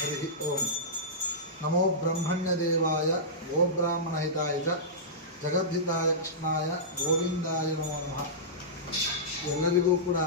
ಹರಿ ಓಂ. ನಮೋ ಬ್ರಹ್ಮಣ್ಯದೇವಾಯ ಗೋಬ್ರಾಹ್ಮಣಹಿತಾಯ ಚ ಜಗದ್ಹಿತಾಯ ಕೃಷ್ಣಾಯ ಗೋವಿಂದಾಯ ನಮೋ ನಮಃ. ಎಲ್ಲರಿಗೂ ಕೂಡ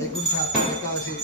ವೈಕುಂಠ ಏಕಾದಶಿ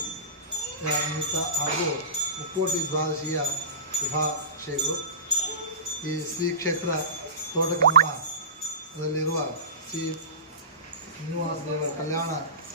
ನಿಮಿತ್ತ ಹಾಗೂ ಮುಕ್ಕೋಟಿ ದ್ವಾದಶಿಯ ಶುಭಾಶಯಗಳು. ಈ ಶ್ರೀ ಕ್ಷೇತ್ರ ತೋಟಕಮ್ಮದಲ್ಲಿರುವ ಶ್ರೀ ಶ್ರೀನಿವಾಸ ದೇವರ ಕಲ್ಯಾಣ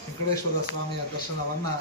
ವೆಂಕಟೇಶ್ವರ ಸ್ವಾಮಿಯ ದರ್ಶನವನ್ನು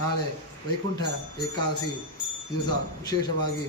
ನಾಳೆ ವೈಕುಂಠ ಏಕಾದಶಿ ದಿವಸ ವಿಶೇಷವಾಗಿ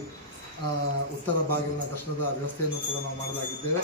ಉತ್ತರ ಬಾಗಿಲಿನ ದರ್ಶನದ ವ್ಯವಸ್ಥೆಯನ್ನು ಕೂಡ ನಾವು ಮಾಡಲಾಗಿದ್ದೇವೆ.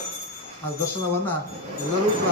ಆ ದರ್ಶನವನ್ನು ಎಲ್ಲರೂ ಕೂಡ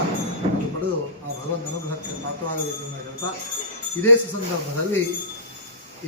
ಪಡೆದು ಆ ಭಗವಂತ ಅನುಗ್ರಹಕ್ಕೆ ಪಾತ್ರವಾಗಬೇಕು ಅಂತ ಹೇಳ್ತಾ, ಇದೇ ಸಂದರ್ಭದಲ್ಲಿ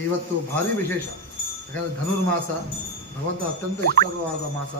ಇವತ್ತು ಭಾರಿ ವಿಶೇಷ. ಯಾಕಂದರೆ ಧನುರ್ಮಾಸ ಭಗವಂತ ಅತ್ಯಂತ ಇಷ್ಟವಾದ ಮಾಸ.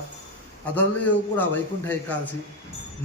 ಅದರಲ್ಲಿಯೂ ಕೂಡ ವೈಕುಂಠ ಏಕಾದಶಿ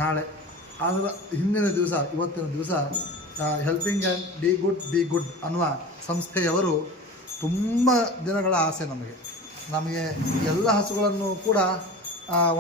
ನಾಳೆ. ಅದರ ಹಿಂದಿನ ದಿವಸ ಇವತ್ತಿನ ದಿವಸ ಹೆಲ್ಪಿಂಗ್ ಆ್ಯಂಡ್ ಬಿ ಗುಡ್ ಅನ್ನುವ ಸಂಸ್ಥೆಯವರು ತುಂಬ ದಿನಗಳ ಆಸೆ ನಮಗೆ ಎಲ್ಲ ಹಸುಗಳನ್ನು ಕೂಡ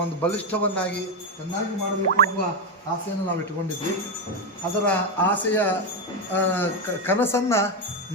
ಒಂದು ಬಲಿಷ್ಠವನ್ನಾಗಿ ಚೆನ್ನಾಗಿ ಮಾಡಬೇಕು ಅನ್ನುವ ಆಸೆಯನ್ನು ನಾವು ಇಟ್ಟುಕೊಂಡಿದ್ವಿ. ಅದರ ಆಸೆಯ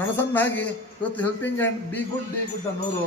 ನನಸನ್ನಾಗಿ ಇವತ್ತು ಹೆಲ್ಪಿಂಗ್ ಆ್ಯಂಡ್ ಬಿ ಗುಡ್ ಅನ್ನೋರು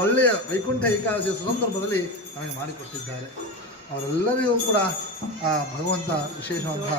ಒಳ್ಳೆಯ ವೈಕುಂಠ ಏಕಾದಶಿಯ ಸಂದರ್ಭದಲ್ಲಿ ನಮಗೆ ಮಾಡಿಕೊಟ್ಟಿದ್ದಾರೆ. ಅವರೆಲ್ಲರಿಗೂ ಕೂಡ ಭಗವಂತ ವಿಶೇಷವಾದ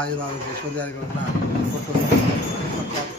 ಆಯುರಾರೋಗ್ಯ ಐಶ್ವರ್ಯಾದಿಗಳನ್ನು ಕೊಟ್ಟು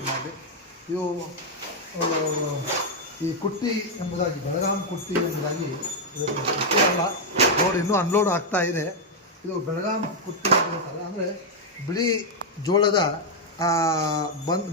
ಮಾಡಿ. ಇವು ಈ ಕುಟ್ಟಿ ಎಂಬುದಾಗಿ ಬೆಳಗಾಂ ಕುಟ್ಟಿ ಎಂಬುದಾಗಿ ಕುಟ್ಟಿ ಅಲ್ಲ, ರೋಡ್ ಇನ್ನೂ ಅನ್ಲೋಡ್ ಆಗ್ತಾ ಇದೆ. ಇದು ಬೆಳಗಾಂ ಕುಟ್ಟಿ ಅಂತ ಹೇಳ್ತಾರೆ. ಅಂದರೆ ಬಿಳಿ ಜೋಳದ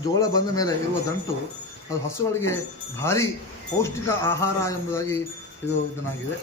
ಜೋಳ ಬಂದ ಮೇಲೆ ಇರುವ ದಂಟು ಅದು ಹಸುಗಳಿಗೆ ಭಾರಿ ಪೌಷ್ಟಿಕ ಆಹಾರ ಎಂಬುದಾಗಿ ಇದನ್ನಾಗಿದೆ.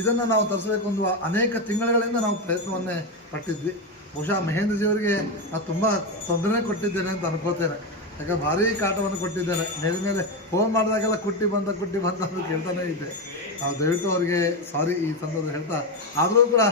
ಇದನ್ನು ನಾವು ತರಿಸಬೇಕು ಒಂದು ಅನೇಕ ತಿಂಗಳುಗಳಿಂದ ನಾವು ಪ್ರಯತ್ನವನ್ನೇ ಪಟ್ಟಿದ್ವಿ. ಬಹುಶಃ ಮಹೇಂದ್ರಜಿಯವರಿಗೆ ನಾನು ತುಂಬ ತೊಂದರೆ ಕೊಟ್ಟಿದ್ದೇನೆ ಅಂತ ಅನ್ಕೋತೇನೆ. ಯಾಕಂದರೆ ಭಾರೀ ಕಾಟವನ್ನು ಕೊಟ್ಟಿದ್ದೇನೆ. ಮೇಲೆ ಫೋನ್ ಮಾಡಿದಾಗೆಲ್ಲ ಕುಟ್ಟಿ ಬಂತ ಅಂತ ಕೇಳ್ತಾನೆ ಇದ್ದೆ. ನಾವು ದಯವಿಟ್ಟು ಅವರಿಗೆ ಸಾರಿ ಈ ಸಂದರ್ಭ ಹೇಳ್ತಾ, ಆದರೂ ಕೂಡ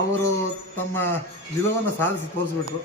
ಅವರು ತಮ್ಮ ನಿಲುವನ್ನು ಸಾಧಿಸಿ ತೋರಿಸ್ಬಿಟ್ರು.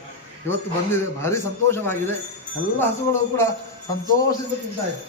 ಇವತ್ತು ಬಂದಿದೆ, ಭಾರಿ ಸಂತೋಷವಾಗಿದೆ. ಎಲ್ಲ ಹಸುಗಳು ಕೂಡ ಸಂತೋಷದಿಂದ ತಿಂತಾಯಿದೆ.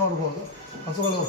ನೋಡ್ಬೋದು ಹಸುಗಳು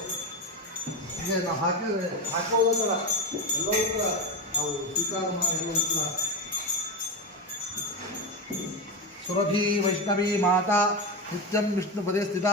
ಹೀಗೆ ನಾವು ಹಾಕೋದಲ್ಲ ಎಲ್ಲವೂ ಕೂಡ ನಾವು ಸ್ವೀಕಾರ ಎಲ್ಲವೂ ಕೂಡ. ಸುರಭಿ ವೈಷ್ಣವಿ ಮಾತಾ ನಿತ್ಯಂ ವಿಷ್ಣುಪದೇ ಸ್ಥಿತ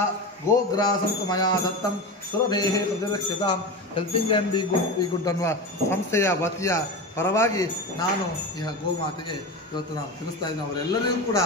ಗೋಗ್ರಾಸಂತು ಮಯಾ ದತ್ತಂ ಸುರಭೇಹೇ ಪ್ರತಿರಕ್ಷಿತಾಂ. ಹೆಲ್ಪಿಂಗ್ ಆ್ಯಂಡ್ ಬಿ ಗುಡ್ ಅನ್ನುವ ಸಂಸ್ಥೆಯ ವತಿಯ ಪರವಾಗಿ ನಾನು ಈ ಗೋಮಾತೆಗೆ ಇವತ್ತು ನಾವು ತಿಳಿಸ್ತಾ ಇದ್ದೀನಿ. ಅವರೆಲ್ಲರಿಗೂ ಕೂಡ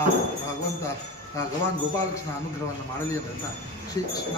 ಆ ಭಗವಂತ ಭಗವಾನ್ ಗೋಪಾಲಕೃಷ್ಣ ಅನುಗ್ರಹವನ್ನು ಮಾಡಲಿ ಅಂತ ಶ್ರೀ ಕೃಷ್ಣ.